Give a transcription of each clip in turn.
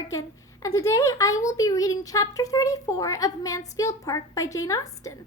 Morgan, and today I will be reading Chapter 34 of Mansfield Park by Jane Austen.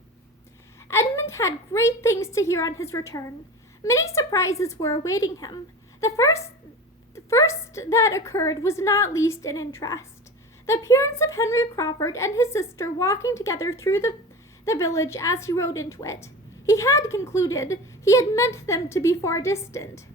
Edmund had great things to hear on his return. Many surprises were awaiting him. The first that occurred was not least in interest. The appearance of Henry Crawford and his sister walking together through the village as he rode into it. He had concluded he had meant them to be far distant.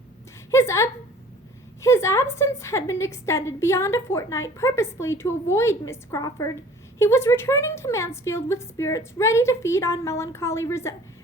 His absence had been extended beyond a fortnight purposely to avoid Miss Crawford. He was returning to Mansfield with spirits ready to feed on melancholy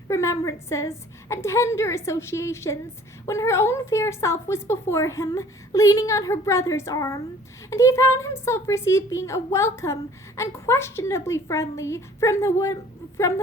remembrances and tender associations, when her own fair self was before him, leaning on her brother's arm, and he found himself receiving a welcome unquestionably friendly from the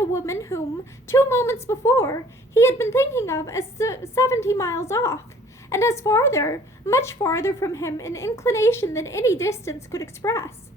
woman whom, 2 moments before, he had been thinking of as 70 miles off, and as farther, much farther from him in inclination than any distance could express.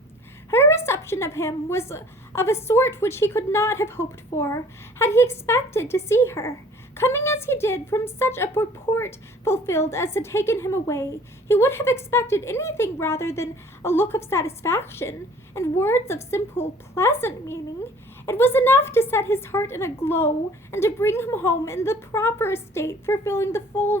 Her reception of him was of a sort which he could not have hoped for, had he expected to see her. Coming as he did from such a purport fulfilled as had taken him away, he would have expected anything rather than a look of satisfaction, and words of simple, pleasant meaning. It was enough to set his heart in a glow, and to bring him home in the proper state for feeling the full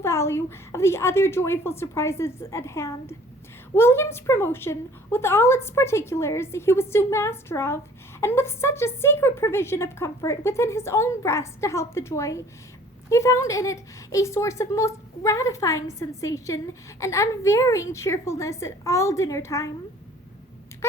value of the other joyful surprises at hand. William's promotion, with all its particulars, he was soon master of, and with such a secret provision of comfort within his own breast to help the joy, he found in it a source of most gratifying sensation and unvarying cheerfulness at all dinner time.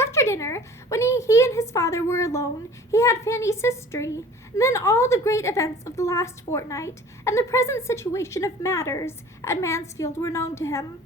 After dinner, when he and his father were alone, he had Fanny's history, and then all the great events of the last fortnight, and the present situation of matters at Mansfield were known to him.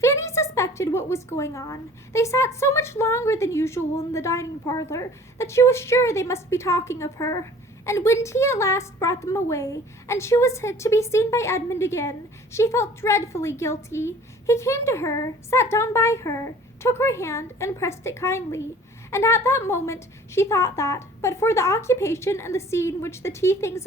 Fanny suspected what was going on. They sat so much longer than usual in the dining parlor that she was sure they must be talking of her. And when tea at last brought them away, and she was to be seen by Edmund again, she felt dreadfully guilty. He came to her, sat down by her, took her hand, and pressed it kindly. And at that moment she thought that, but for the occupation and the scene which the tea things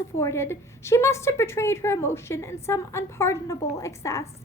afforded, she must have betrayed her emotion in some unpardonable excess.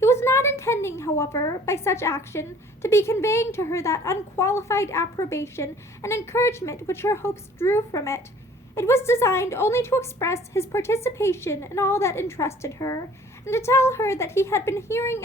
He was not intending, however, by such action, to be conveying to her that unqualified approbation and encouragement which her hopes drew from it. It was designed only to express his participation in all that interested her, and to tell her that he had been hearing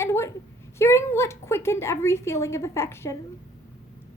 what quickened every feeling of affection.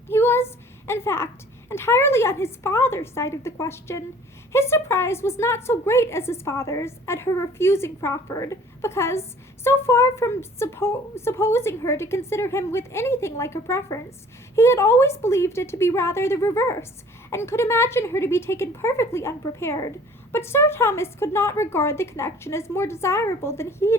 He was, in fact, entirely on his father's side of the question. His surprise was not so great as his father's at her refusing Crawford, because, so far from supposing her to consider him with anything like a preference, he had always believed it to be rather the reverse, and could imagine her to be taken perfectly unprepared. But Sir Thomas could not regard the connection as more desirable than he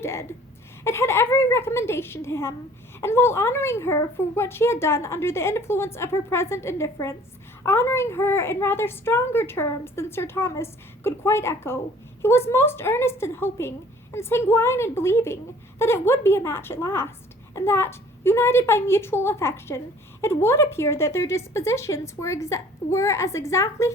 did. It had every recommendation to him, and while honoring her for what she had done under the influence of her present indifference, honoring her in rather stronger terms than Sir Thomas could quite echo, he was most earnest in hoping, and sanguine in believing, that it would be a match at last, and that, united by mutual affection, it would appear that their dispositions were as exactly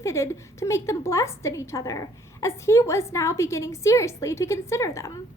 fitted to make them blessed in each other, as he was now beginning seriously to consider them.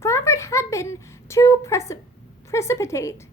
Crawford had been too precipitate.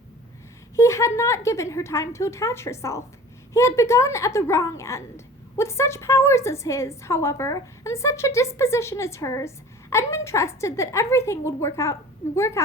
He had not given her time to attach herself. He had begun at the wrong end. With such powers as his, however, and such a disposition as hers, Edmund trusted that everything would work out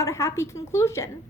a happy conclusion.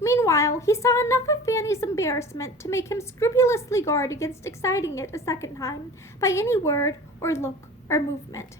Meanwhile, he saw enough of Fanny's embarrassment to make him scrupulously guard against exciting it a second time by any word or look or movement.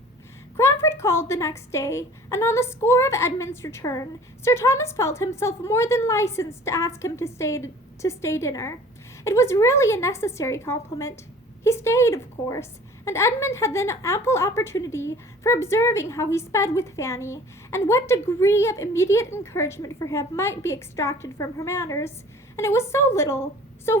Crawford called the next day, and on the score of Edmund's return, Sir Thomas felt himself more than licensed to ask him to stay dinner. It was really a necessary compliment. He stayed, of course, and Edmund had then ample opportunity for observing how he sped with Fanny, and what degree of immediate encouragement for him might be extracted from her manners. And it was so little, so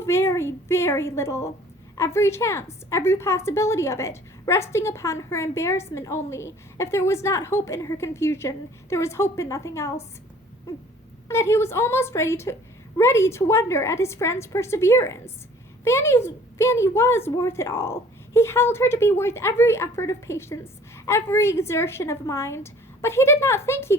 very, very little. Every chance, every possibility of it, resting upon her embarrassment only. If there was not hope in her confusion, there was hope in nothing else. That he was almost ready to wonder at his friend's perseverance. Fanny was worth it all. He held her to be worth every effort of patience, every exertion of mind. but he did not think he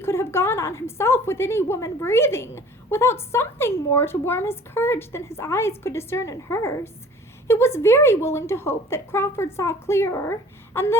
could have gone on himself with any woman breathing, without something more to warm his courage than his eyes could discern in hers. He was very willing to hope that Crawford saw clearer, and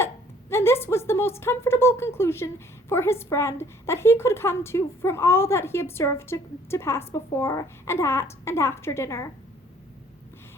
this was the most comfortable conclusion for his friend that he could come to from all that he observed to pass before and at and after dinner.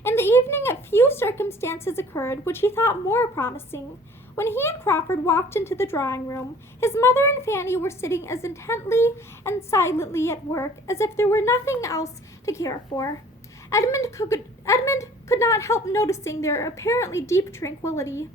In the evening a few circumstances occurred which he thought more promising. When he and Crawford walked into the drawing-room, his mother and Fanny were sitting as intently and silently at work as if there were nothing else to care for. Edmund could not help noticing their apparently deep tranquility.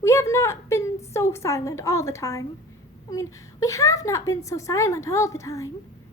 We have not been so silent all the time,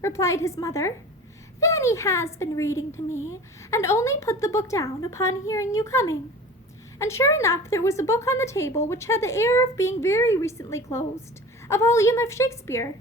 replied his mother. Fanny has been reading to me, and only put the book down upon hearing you coming. And sure enough, there was a book on the table which had the air of being very recently closed, a volume of Shakespeare.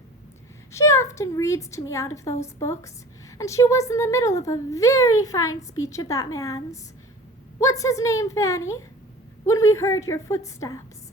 She often reads to me out of those books, and she was in the middle of a very fine speech of that man's. What's his name, Fanny? When we heard your footsteps.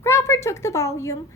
Crawford took the volume.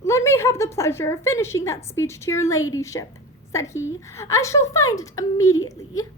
Let me have the pleasure of finishing that speech to your ladyship, said he. I shall find it immediately.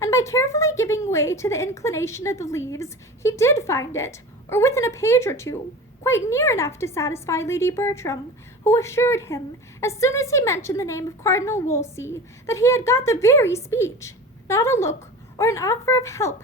And by carefully giving way to the inclination of the leaves, he did find it, or within a page or two, quite near enough to satisfy Lady Bertram, who assured him, as soon as he mentioned the name of Cardinal Wolsey, that he had got the very speech. Not a look or an offer of help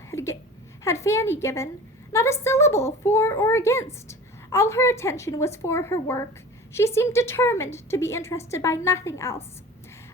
had Fanny given, not a syllable for or against. All her attention was for her work. She seemed determined to be interested by nothing else.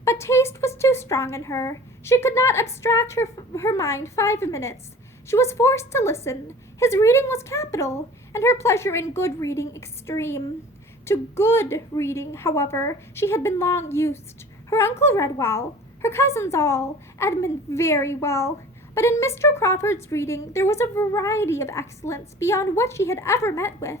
But taste was too strong in her. She could not abstract her mind 5 minutes. She was forced to listen. His reading was capital, and her pleasure in good reading extreme. To good reading, however, she had been long used. Her uncle read well, her cousins all, Edmund very well. But in Mr. Crawford's reading there was a variety of excellence beyond what she had ever met with.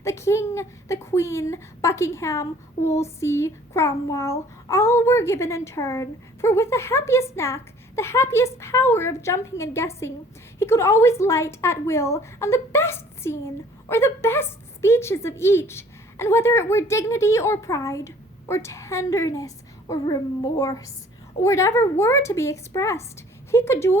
The King, the Queen, Buckingham, Wolsey, Cromwell, all were given in turn, for with the happiest knack, the happiest power of jumping and guessing, he could always light at will on the best scene, or the best speeches of each, and whether it were dignity or pride, or tenderness, or remorse, or whatever were to be expressed, he could do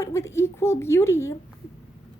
it with equal beauty.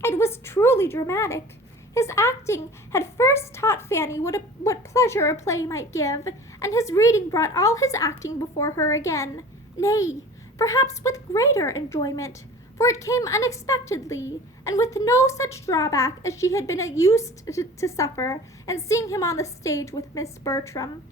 It was truly dramatic. His acting had first taught Fanny what pleasure a play might give, and his reading brought all his acting before her again, nay, perhaps with greater enjoyment, for it came unexpectedly, and with no such drawback as she had been used to suffer in seeing him on the stage with Miss Bertram.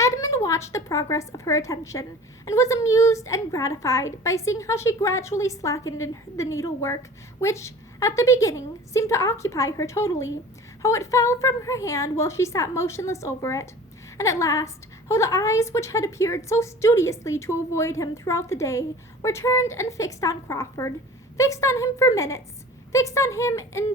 Edmund watched the progress of her attention, and was amused and gratified by seeing how she gradually slackened in the needlework, which, at the beginning, seemed to occupy her totally, how it fell from her hand while she sat motionless over it, and at last, how the eyes which had appeared so studiously to avoid him throughout the day were turned and fixed on Crawford, fixed on him for minutes, fixed on him, in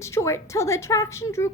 short, till the attraction drew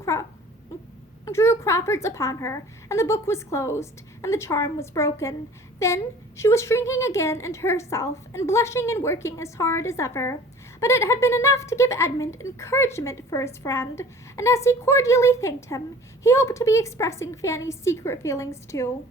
Crawford's upon her, and the book was closed, and the charm was broken. Then she was shrinking again into herself, and blushing and working as hard as ever. But it had been enough to give Edmund encouragement for his friend, and as he cordially thanked him, he hoped to be expressing Fanny's secret feelings too.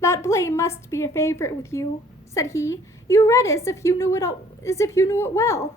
That play must be a favorite with you, said he. You read as if you knew it well.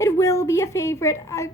It will be a favorite, I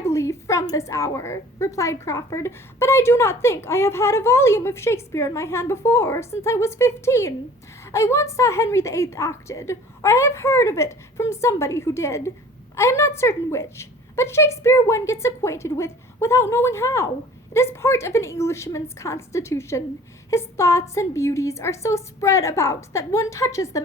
believe, from this hour, replied Crawford, but I do not think I have had a volume of Shakespeare in my hand before, since I was 15. I once saw Henry VIII acted, or I have heard of it from somebody who did. I am not certain which, but Shakespeare one gets acquainted with without knowing how. It is part of an Englishman's constitution. His thoughts and beauties are so spread about that one touches them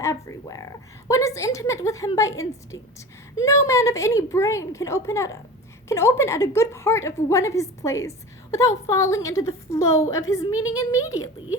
everywhere. One is intimate with him by instinct. No man of any brain can open at a good part of one of his plays without falling into the flow of his meaning immediately.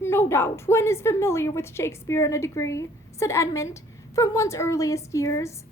No doubt one is familiar with Shakespeare in a degree, said Edmund, from one's earliest years.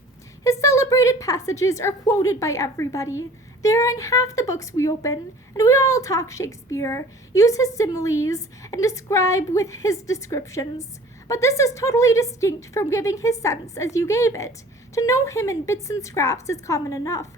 His celebrated passages are quoted by everybody. They are in half the books we open, and we all talk Shakespeare, use his similes, and describe with his descriptions. But this is totally distinct from giving his sense as you gave it. To know him in bits and scraps is common enough.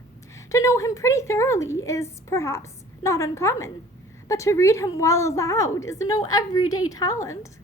To know him pretty thoroughly is, perhaps, not uncommon, but to read him well aloud is no everyday talent.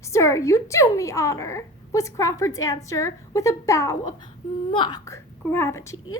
Sir, you do me honor, was Crawford's answer, with a bow of mock gravity.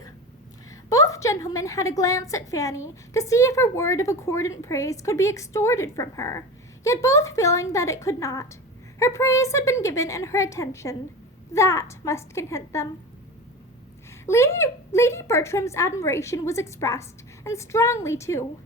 Both gentlemen had a glance at Fanny to see if a word of accordant praise could be extorted from her, yet both feeling that it could not. Her praise had been given and her attention. That must content them. Lady Bertram's admiration was expressed, and strongly too.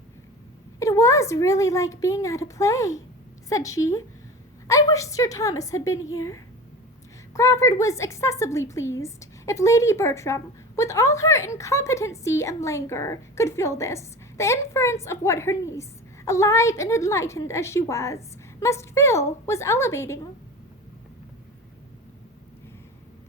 "It was really like being at a play," said she. "I wish Sir Thomas had been here." Crawford was excessively pleased. If Lady Bertram, with all her incompetency and languor, could feel this, the inference of what her niece, alive and enlightened as she was, must feel was elevating.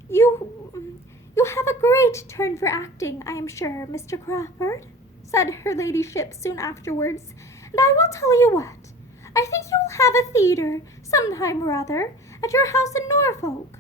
You have a great turn for acting, I am sure, Mr. Crawford," said her ladyship soon afterwards, "and I will tell you what. I think you will have a theatre, some time or other, at your house in Norfolk.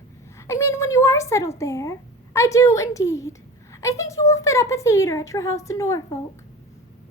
I mean when you are settled there. I do, indeed. I think you will fit up a theatre at your house in Norfolk."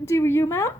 "Do you, ma'am?"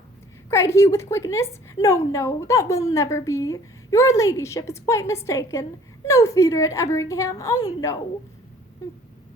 cried he with quickness. No, that will never be. Your ladyship is quite mistaken. No theatre at Everingham, oh no."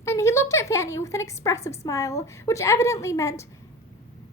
And he looked at Fanny with an expressive smile, which evidently meant,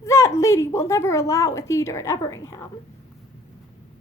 "That lady will never allow a theatre at Everingham."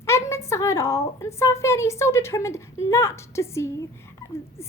Edmund saw it all, and saw Fanny so determined not to see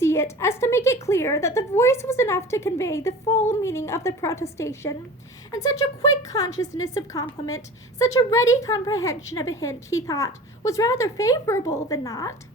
it as to make it clear that the voice was enough to convey the full meaning of the protestation, and such a quick consciousness of compliment, such a ready comprehension of a hint, he thought, was rather favorable than not.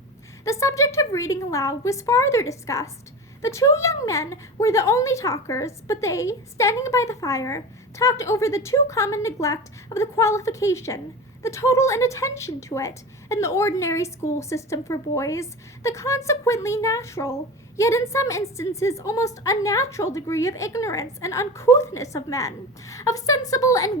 The subject of reading aloud was farther discussed. The two young men were the only talkers, but they, standing by the fire, talked over the too common neglect of the qualification, the total inattention to it, in the ordinary school system for boys, the consequently natural, yet in some instances almost unnatural degree of ignorance and uncouthness of men, of sensible and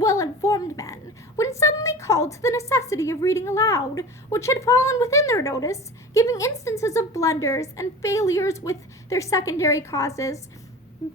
well-informed men, when suddenly called to the necessity of reading aloud, which had fallen within their notice, giving instances of blunders and failures with their secondary causes, the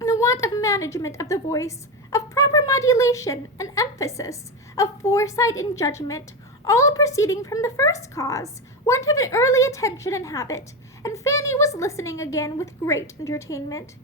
want of management of the voice, of proper modulation and emphasis, of foresight and judgment, all proceeding from the first cause, want of an early attention and habit, and Fanny was listening again with great entertainment.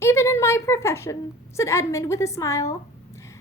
"Even in my profession," said Edmund with a smile,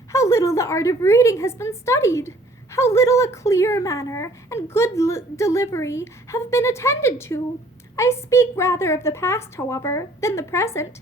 "how little the art of reading has been studied! How little a clear manner and good delivery have been attended to! I speak rather of the past, however, than the present.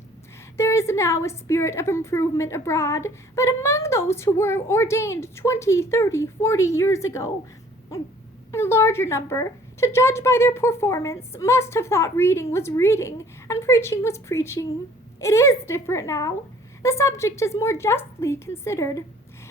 There is now a spirit of improvement abroad, but among those who were ordained 20, 30, 40 years ago, a larger number, to judge by their performance, must have thought reading was reading, and preaching was preaching. It is different now. The subject is more justly considered.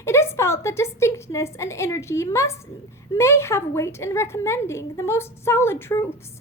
It is felt that distinctness and energy may have weight in recommending the most solid truths.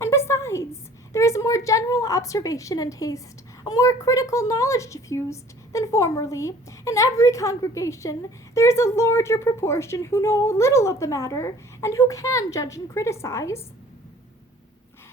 And besides, there is more general observation and taste, a more critical knowledge diffused than formerly. In every congregation there is a larger proportion who know little of the matter, and who can judge and criticize."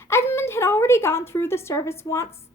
Edmund had already gone through the service once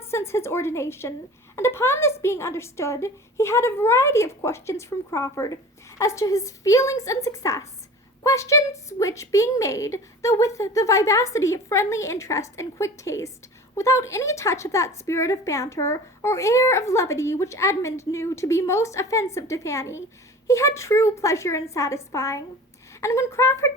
since his ordination, and upon this being understood, he had a variety of questions from Crawford as to his feelings and success, questions which, being made, though with the vivacity of friendly interest and quick taste, without any touch of that spirit of banter or air of levity which Edmund knew to be most offensive to Fanny, he had true pleasure in satisfying. And when Crawford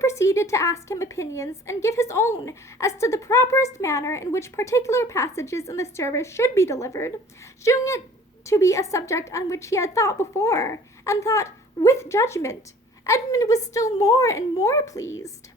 proceeded to ask him opinions and give his own as to the properest manner in which particular passages in the service should be delivered, showing it to be a subject on which he had thought before, and thought with judgment, Edmund was still more and more pleased.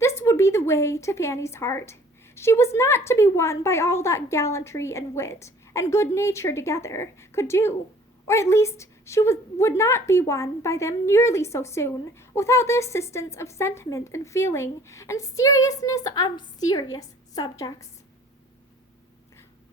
This would be the way to Fanny's heart. She was not to be won by all that gallantry and wit and good nature together could do, or at least she would not be won by them nearly so soon without the assistance of sentiment and feeling and seriousness on serious subjects.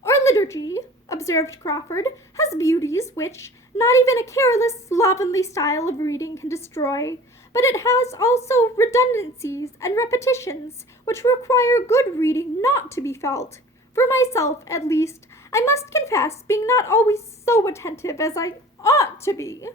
"Our liturgy," observed Crawford, "has beauties which not even a careless, slovenly style of reading can destroy, but it has also redundancies and repetitions which require good reading not to be felt. For myself, at least, I must confess being not always so attentive as I ought to be.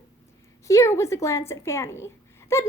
Here was a glance at Fanny. That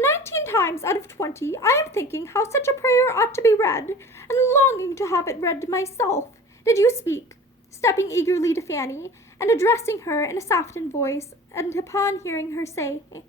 19 times out of 20 I am thinking how such a prayer ought to be read, and longing to have it read myself. Did you speak? Stepping eagerly to Fanny, and addressing her in a softened voice, and upon hearing her saying,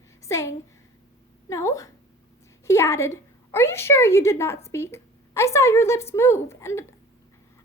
"No," he added, "Are you sure you did not speak? I saw your lips move, and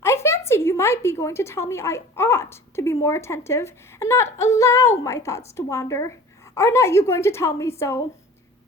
I fancied you might be going to tell me I ought to be more attentive, and not allow my thoughts to wander. Are not you going to tell me so?"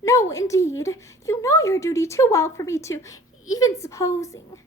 "No, indeed. You know your duty too well for me to, even supposing."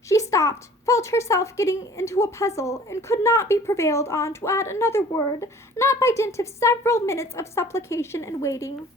She stopped, felt herself getting into a puzzle, and could not be prevailed on to add another word, not by dint of several minutes of supplication and waiting.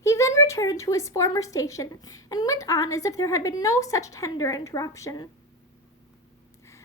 He then returned to his former station, and went on as if there had been no such tender interruption.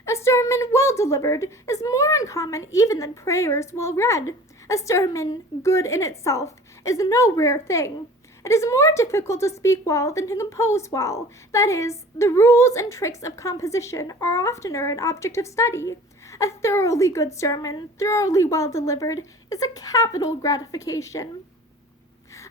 A sermon well delivered is more uncommon even than prayers well read. A sermon, good in itself, is no rare thing. It is more difficult to speak well than to compose well. That is, the rules and tricks of composition are oftener an object of study. A thoroughly good sermon, thoroughly well delivered, is a capital gratification.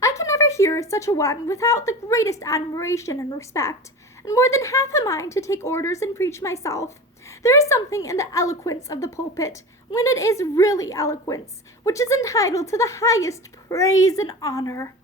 I can never hear such a one without the greatest admiration and respect, and more than half a mind to take orders and preach myself. There is something in the eloquence of the pulpit, when it is really eloquence, which is entitled to the highest praise and honor.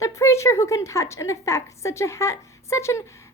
The preacher who can touch and affect such an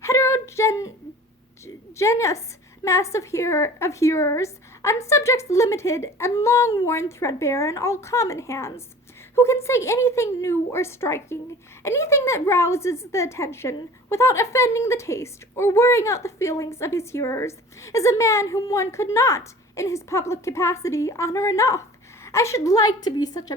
heterogeneous mass of hearers, on subjects limited and long worn threadbare in all common hands, who can say anything new or striking, anything that rouses the attention, without offending the taste or worrying out the feelings of his hearers, is a man whom one could not, in his public capacity, honor enough. I should like to be such a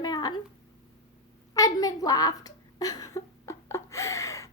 man." Edmund laughed.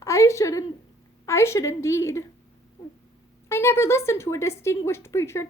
I should indeed. I never listened to a distinguished preacher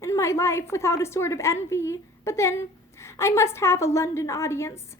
in my life without a sort of envy, but then I must have a London audience.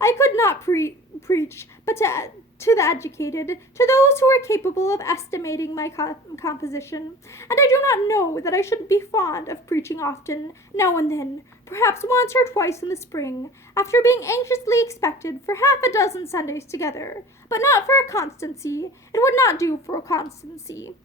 I could not preach, but to the educated, to those who are capable of estimating my composition, and I do not know that I should be fond of preaching often, now and then, perhaps once or twice in the spring, after being anxiously expected for half a dozen Sundays together, but not for a constancy. It would not do for a constancy.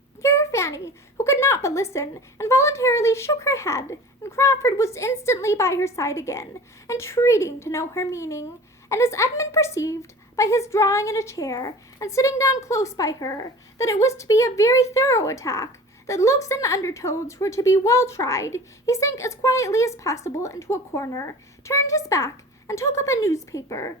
Here Fanny, who could not but listen, involuntarily shook her head, and Crawford was instantly by her side again, entreating to know her meaning, and as Edmund perceived, by his drawing in a chair, and sitting down close by her, that it was to be a very thorough attack, that looks and undertones were to be well tried, he sank as quietly as possible into a corner, turned his back, and took up a newspaper,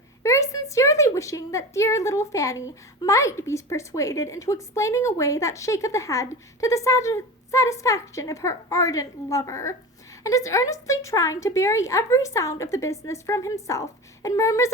very sincerely wishing that dear little Fanny might be persuaded into explaining away that shake of the head to the satisfaction of her ardent lover, and as earnestly trying to bury every sound of the business from himself in murmurs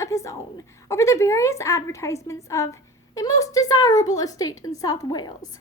of his own over the various advertisements of a most desirable estate in South Wales,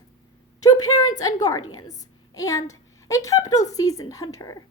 to parents and guardians, and a capital seasoned hunter.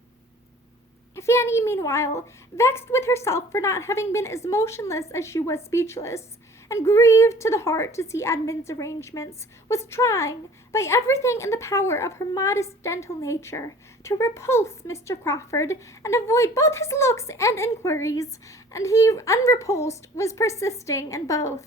Fanny, meanwhile, vexed with herself for not having been as motionless as she was speechless, and grieved to the heart to see Edmund's arrangements, was trying, by everything in the power of her modest gentle nature, to repulse Mr. Crawford, and avoid both his looks and inquiries, and he, unrepulsed, was persisting in both.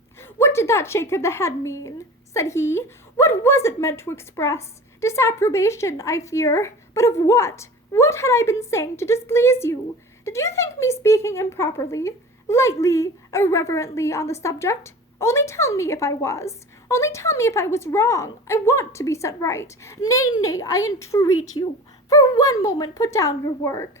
"What did that shake of the head mean?" said he. "What was it meant to express? Disapprobation, I fear, but of what? What had I been saying to displease you? Did you think me speaking improperly, lightly, irreverently on the subject? Only tell me if I was. Only tell me if I was wrong. I want to be set right. Nay, I entreat you. For one moment put down your work.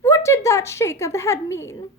What did that shake of the head mean?"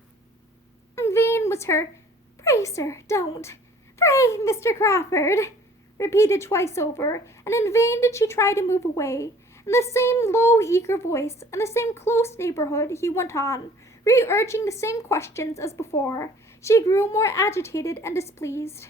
In vain was her, "Pray, sir, don't. Pray, Mr. Crawford," repeated twice over, and in vain did she try to move away. In the same low, eager voice, and the same close neighborhood, he went on, re-urging the same questions as before. She grew more agitated and displeased.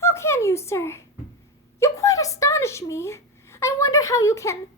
"How can you, sir? You quite astonish me. I wonder how you can—"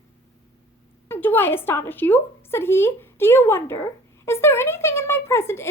"Do I astonish you?" said he. "Do you wonder? Is there anything in my present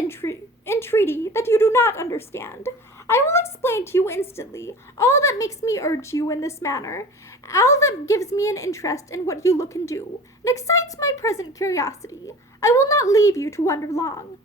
entreaty that you do not understand? I will explain to you instantly all that makes me urge you in this manner, all that gives me an interest in what you look and do, and excites my present curiosity. I will not leave you to wonder long."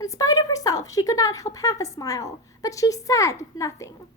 In spite of herself, she could not help half a smile, but she said nothing.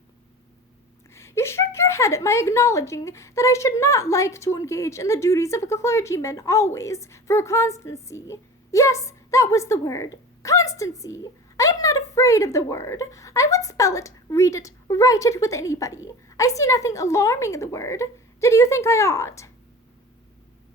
"You shook your head at my acknowledging that I should not like to engage in the duties of a clergyman always, for constancy. Yes, that was the word. Constancy. I am not afraid of the word. I would spell it, read it, write it with anybody. I see nothing alarming in the word. Did you think I ought?"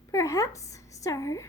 "Perhaps, sir,"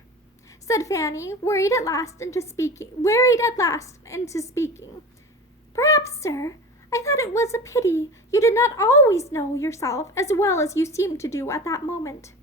said Fanny, worried at last into speaking. "Perhaps, sir, I thought it was a pity you did not always know yourself as well as you seemed to do at that moment."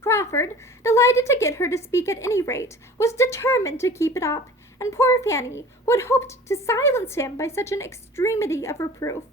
Crawford, delighted to get her to speak at any rate, was determined to keep it up, and poor Fanny, who had hoped to silence him by such an extremity of reproof,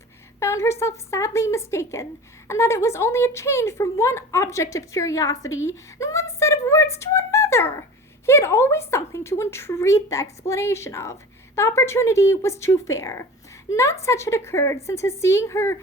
found herself sadly mistaken, and that it was only a change from one object of curiosity and one set of words to another. He had always something to entreat the explanation of. The opportunity was too fair. None such had occurred since his seeing her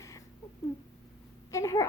in her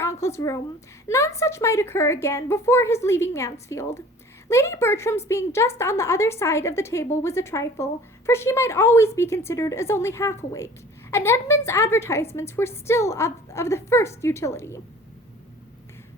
uncle's room. None such might occur again before his leaving Mansfield. Lady Bertram's being just on the other side of the table was a trifle, for she might always be considered as only half awake, and Edmund's advertisements were still of the first utility.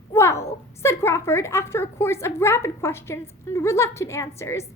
"Well," said Crawford, after a course of rapid questions and reluctant answers,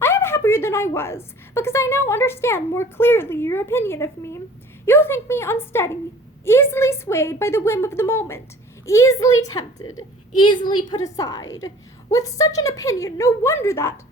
"I am happier than I was, because I now understand more clearly your opinion of me. You think me unsteady, easily swayed by the whim of the moment, easily tempted, easily put aside. With such an opinion, no wonder that—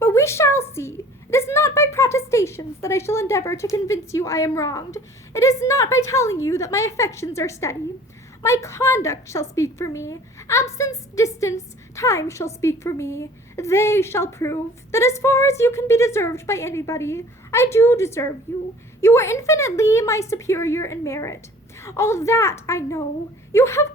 But we shall see. It is not by protestations that I shall endeavor to convince you I am wronged. It is not by telling you that my affections are steady. My conduct shall speak for me. Absence, distance, time shall speak for me. They shall prove that as far as you can be deserved by anybody, I do deserve you. You are infinitely my superior in merit. All that I know. You have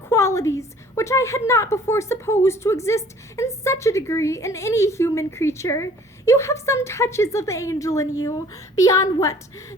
qualities which I had not before supposed to exist in such a degree in any human creature. You have some touches of the angel in you,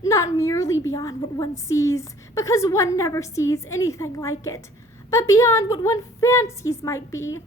not merely beyond what one sees, because one never sees anything like it, but beyond what one fancies might be.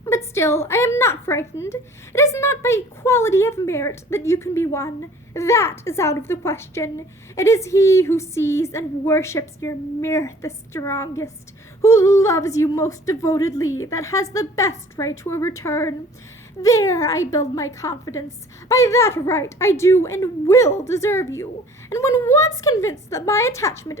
But still, I am not frightened. It is not by quality of merit that you can be won. That is out of the question. It is he who sees and worships your merit the strongest, who loves you most devotedly, that has the best right to a return. There I build my confidence. By that right I do and will deserve you. And when once convinced that my attachment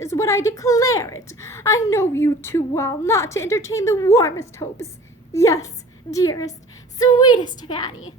is what I declare it, I know you too well not to entertain the warmest hopes. Yes, dearest, sweetest Fanny.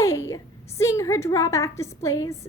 Nay, seeing her draw back displeased,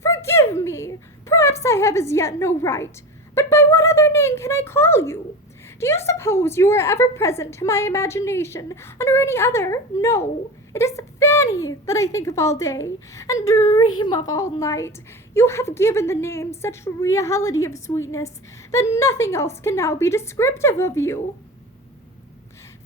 forgive me. Perhaps I have as yet no right. But by what other name can I call you? Do you suppose you are ever present to my imagination under any other? No, it is Fanny that I think of all day, and dream of all night. You have given the name such reality of sweetness that nothing else can now be descriptive of you."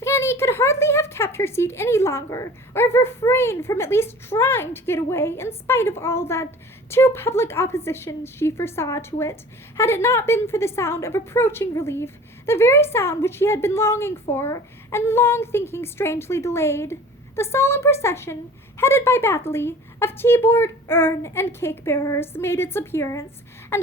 Fanny could hardly have kept her seat any longer, or have refrained from at least trying to get away, in spite of all that too public opposition she foresaw to it, had it not been for the sound of approaching relief, the very sound which she had been longing for, and long thinking strangely delayed. The solemn procession, headed by Baddeley, of tea-board, urn, and cake-bearers, made its appearance, and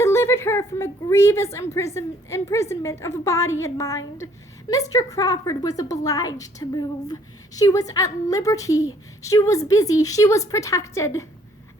delivered her from a grievous imprisonment of body and mind. Mr. Crawford was obliged to move. She was at liberty. She was busy. She was protected.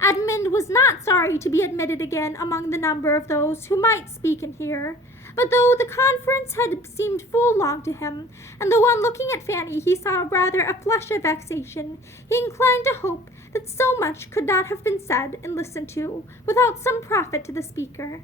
Edmund was not sorry to be admitted again among the number of those who might speak and hear. But though the conference had seemed full long to him, and though on looking at Fanny he saw rather a flush of vexation, he inclined to hope that so much could not have been said and listened to without some profit to the speaker.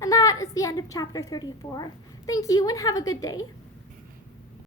And that is the end of chapter 34. Thank you and have a good day.